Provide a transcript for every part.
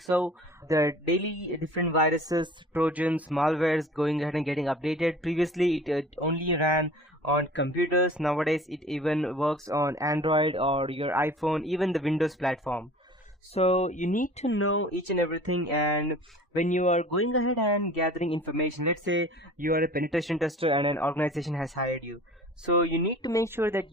So the daily different viruses, trojans, malwares going ahead and getting updated. Previously it only ran on computers. Nowadays it even works on Android or your iPhone, even the Windows platform. So you need to know each and everything, and when you are going ahead and gathering information, let's say you are a penetration tester and an organization has hired you, so you need to make sure that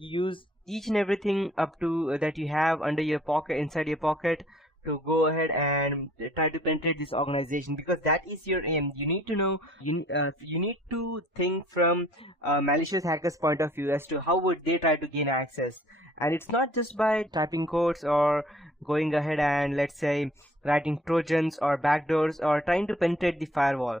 you use each and everything up to that you have under your pocket, inside your pocket, to go ahead and try to penetrate this organization, because that is your aim. You need to know, you need to think from a malicious hacker's point of view as to how would they try to gain access. And it's not just by typing codes or going ahead and, let's say, writing trojans or backdoors or trying to penetrate the firewall,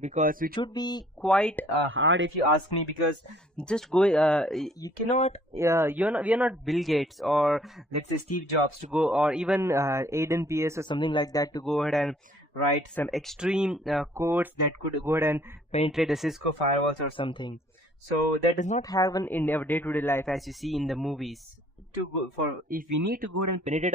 because which would be quite hard if you ask me. Because just going you cannot we are not Bill Gates or, let's say, Steve Jobs to go, or even Aiden Pierce or something like that, to go ahead and write some extreme codes that could go ahead and penetrate the Cisco firewalls or something. So that does not happen in our day-to-day life as you see in the movies. To go for, if we need to go ahead and penetrate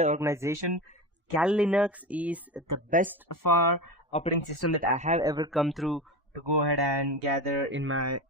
an organization, Kali Linux is the best far operating system that I have ever come through to go ahead and gather in my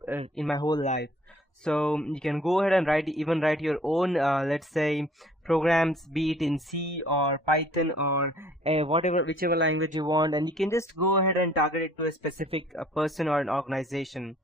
whole life. So you can go ahead and even write your own, let's say, programs, be it in C or Python or whatever, whichever language you want, and you can just go ahead and target it to a specific person or an organization.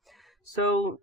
So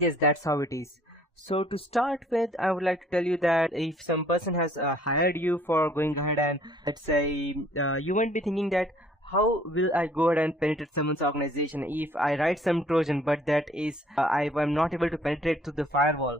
yes, that's how it is. So to start with, I would like to tell you that if some person has hired you for going ahead and, let's say, you might be thinking that how will I go ahead and penetrate someone's organization if I write some Trojan, but that is I'm not able to penetrate through the firewall,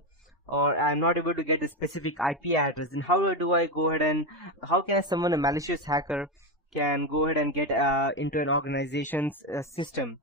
or I'm not able to get a specific IP address. Then how do I go ahead and how can someone, a malicious hacker, can go ahead and get into an organization's system?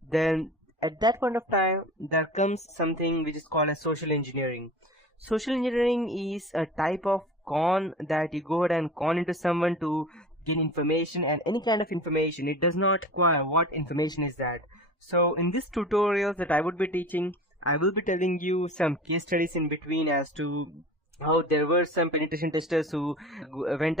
Then at that point of time there comes something which is called as social engineering. Social engineering is a type of con that you go ahead and con into someone to gain information, and any kind of information. It does not require what information is that. So in this tutorial that I would be teaching, I will be telling you some case studies in between as to how there were some penetration testers who went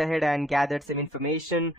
ahead and gathered some information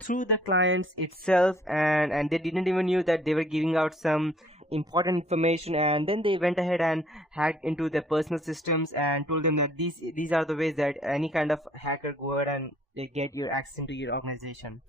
through the clients itself, and they didn't even knew that they were giving out some important information, and then they went ahead and hacked into their personal systems and told them that these are the ways that any kind of hacker go ahead and they get your access into your organization.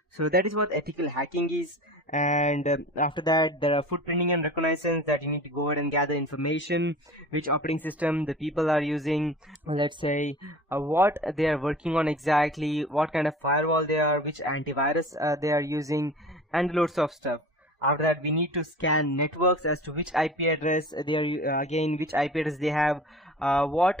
So that is what ethical hacking is. And after that, there are footprinting and reconnaissance, that you need to go ahead and gather information, which operating system the people are using, let's say, what they are working on exactly, what kind of firewall they are, which antivirus they are using, and loads of stuff. After that, we need to scan networks as to which IP address they are, again, which IP address they have, what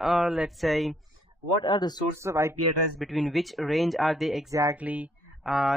are, let's say, what are the sources of IP address, between which range are they exactly,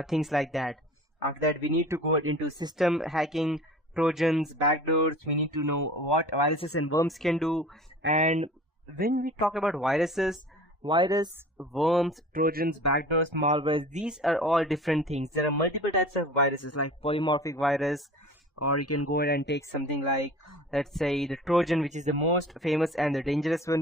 things like that. After that, we need to go into system hacking, trojans, backdoors. We need to know what viruses and worms can do. And when we talk about viruses, virus, worms, trojans, backdoors, malwares, these are all different things. There are multiple types of viruses, like polymorphic virus, or you can go ahead and take something like, let's say, the Trojan, which is the most famous and the dangerous one,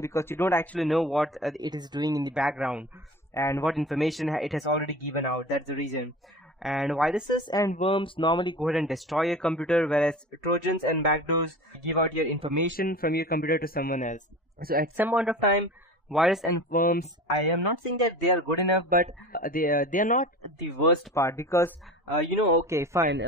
because you don't actually know what it is doing in the background and what information it has already given out. That's the reason. And viruses and worms normally go ahead and destroy your computer, whereas Trojans and backdoors give out your information from your computer to someone else. So at some point of time, virus and worms, I am not saying that they are good enough, but they are not the worst part, because okay, fine,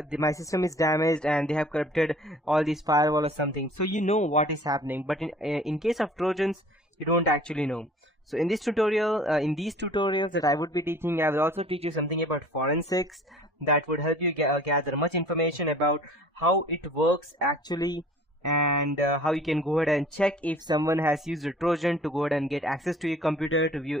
my system is damaged and they have corrupted all these firewall or something, so you know what is happening. But in case of Trojans, you don't actually know. So in this tutorial, in these tutorials that I would be teaching, I will also teach you something about forensics that would help you gather much information about how it works actually, and how you can go ahead and check if someone has used a Trojan to go ahead and get access to your computer, to view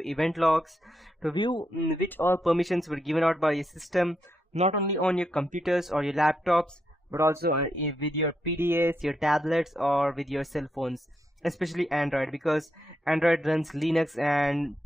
event logs, to view which all permissions were given out by your system, not only on your computers or your laptops, but also with your PDAs, your tablets, or with your cell phones, especially Android, because Android runs Linux, and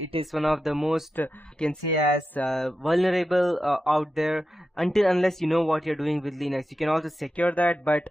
it is one of the most you can say as vulnerable out there, until unless you know what you're doing with Linux. You can also secure that, but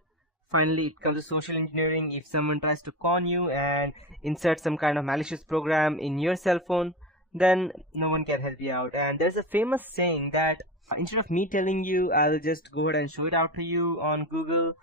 finally it comes to social engineering. If someone tries to con you and insert some kind of malicious program in your cell phone, then no one can help you out. And there's a famous saying that instead of me telling you, I'll just go ahead and show it out to you on Google.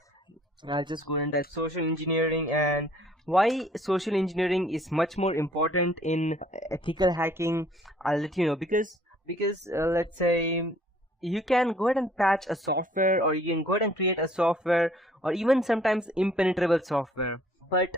I'll just go and type social engineering, and why social engineering is much more important in ethical hacking. I'll let you know, because let's say you can go ahead and patch a software, or you can go ahead and create a software, or even sometimes impenetrable software. But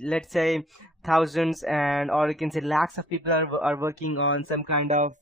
let's say thousands and or you can say lakhs of people are working on some kind of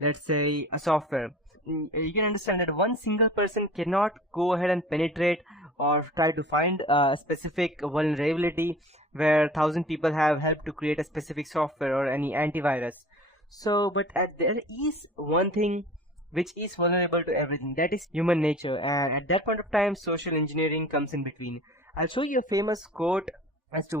let's say a software. You can understand that one single person cannot go ahead and penetrate or try to find a specific vulnerability where 1,000 people have helped to create a specific software or any antivirus. So but there is one thing which is vulnerable to everything, that is human nature, and at that point of time social engineering comes in between. I'll show you a famous quote as to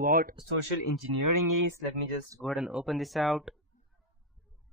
what social engineering is. Let me just go ahead and open this out.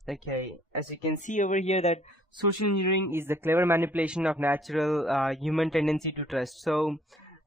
Okay, as you can see over here, that social engineering is the clever manipulation of natural human tendency to trust. So,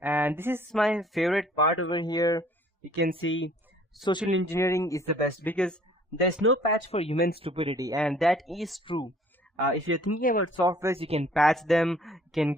and this is my favorite part over here. You can see social engineering is the best because there's no patch for human stupidity, and that is true. If you're thinking about softwares, you can patch them, you can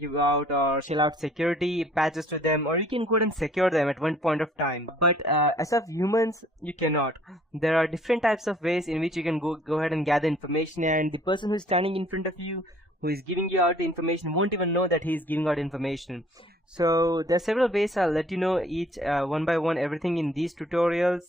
give out or shell out security patches to them, or you can go ahead and secure them at one point of time. But as of humans, you cannot. There are different types of ways in which you can go ahead and gather information, and the person who's standing in front of you, who is giving you out the information, won't even know that he is giving out information. So there are several ways. I'll let you know each one by one everything in these tutorials,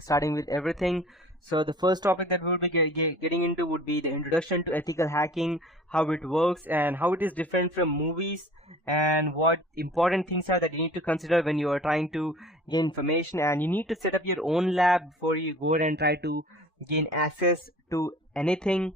starting with everything. So the first topic that we will be getting into would be the introduction to ethical hacking, how it works and how it is different from movies, and what important things are that you need to consider when you are trying to gain information. And you need to set up your own lab before you go ahead and try to gain access to anything.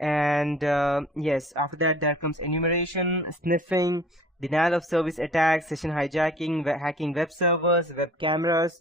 And yes, after that there comes enumeration, sniffing, denial of service attacks, session hijacking, hacking web servers, web cameras,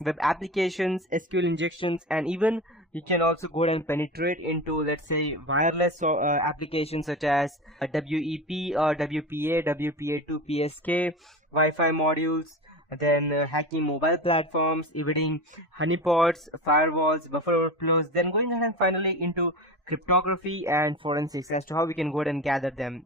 web applications, SQL injections, and even you can also go and penetrate into, let's say, wireless applications such as WEP or WPA, WPA2 PSK, Wi-Fi modules, and then hacking mobile platforms, evading honeypots, firewalls, buffer overflows, then going ahead and finally into cryptography and forensics as to how we can go ahead and gather them.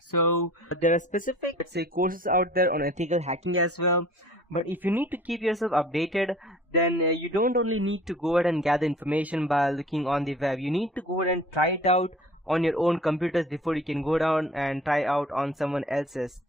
So there are specific, let's say, courses out there on ethical hacking as well. But if you need to keep yourself updated, then you don't only need to go ahead and gather information by looking on the web. You need to go ahead and try it out on your own computers before you can go down and try out on someone else's.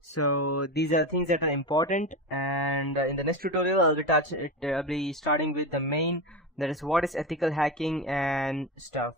So these are things that are important, and in the next tutorial I'll be starting with the main, that is what is ethical hacking and stuff.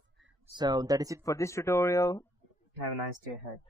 So that is it for this tutorial. Have a nice day ahead.